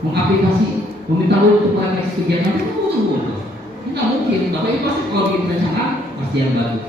Mengaplikasi, meminta untuk merefleksi kegiatan itu mudah. Tidak mungkin, Bapak Ibu pasti kalau bikin rencana pasti yang bagus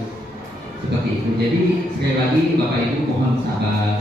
seperti itu. Jadi sekali lagi Bapak Ibu mohon sabar,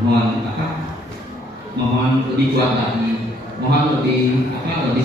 mohon lebih kuat lagi, mohon lebih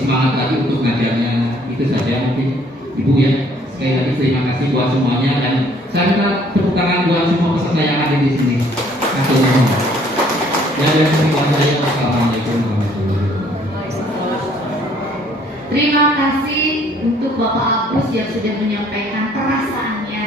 semangat lagi untuk ngajarnya. Itu saja mungkin Ibu ya. Sekali lagi terima kasih buat semuanya dan saya minta tepuk tangan buat semua peserta yang ada di sini. Terima kasih. Dan terima kasih. Wassalamualaikum warahmatullahi wabarakatuh. Terima kasih untuk Bapak Agus yang sudah menyampaikan perasaannya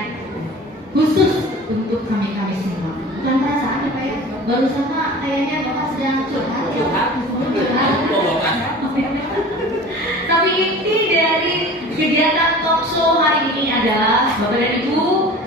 khusus untuk kami semua. Bukan perasaan ya Pak ya, baru sama kayaknya Bapak sedang curhat. Tapi inti dari kegiatan talk show hari ini adalah Bapak dan Ibu,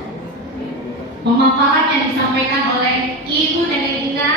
pemaparan yang disampaikan oleh Ibu Nenek Ina,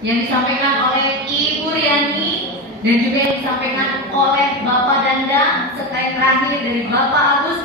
yang disampaikan oleh Ibu Riani, dan juga yang disampaikan oleh Bapak Dandang, serta yang terakhir dari Bapak Agus.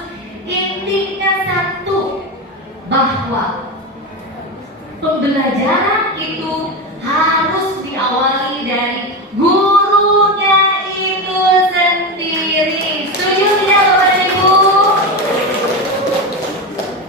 Intinya satu, bahwa pembelajaran itu harus diawali dari gurunya itu sendiri. Setuju tidak Bapak dan Ibu?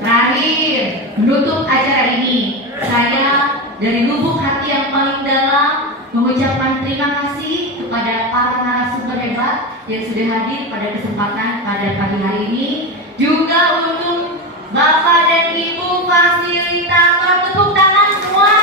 Terakhir, menutup acara ini, saya dari lubuk hati yang paling dalam mengucapkan terima kasih kepada para narasumber hebat yang sudah hadir pada kesempatan pada pagi hari ini. Juga untuk Bapak dan Ibu fasilitator, tepuk tangan semua.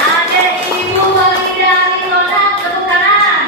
Ada Ibu Walida Alilona, tepuk tangan.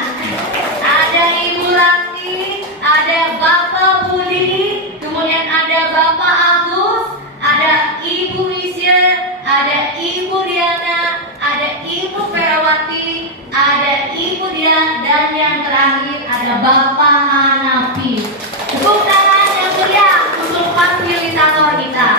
Ada Ibu Ranti, ada Bapak Budi, kemudian ada Bapak Agus, ada Ibu Michelle, ada Ibu Diana, ada Ibu Ferawati, ada Ibu Dian, dan yang terakhir ada Bapak Hanafi. Tepuk tangan yang meriah untuk fasilitator kita.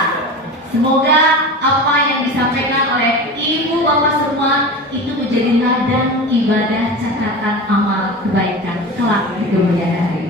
Semoga apa yang disampaikan oleh Ibu Bapak semua itu menjadi ladang ibadah catatan amal kebaikan kelak di kemudian hari.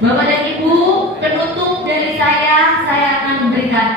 Bapak dan Ibu, penutup dari saya akan memberikan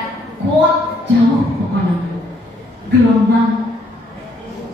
quote jauh pokoknya. Gelombang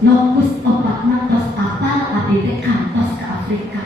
lokus opak nantos apal ABT kantos ke Afrika,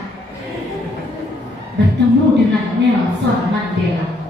bertemu dengan Nelson Mandela.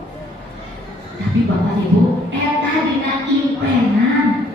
Tapi Bapak Ibu, dina impenan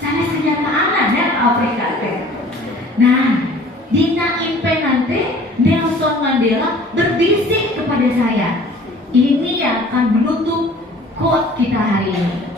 sana senjata aman ya ke Afrika teh. Nah, dina impenan teh Nelson Mandela berbisik kepada saya. Ini yang akan menutup quote kita hari ini,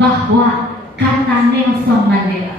bahwa kata Nelson Mandela,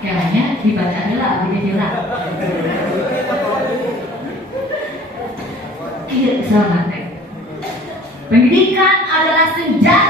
kayaknya dibaca adalah abidillah. Iya, selamat. Pendidikan adalah senjata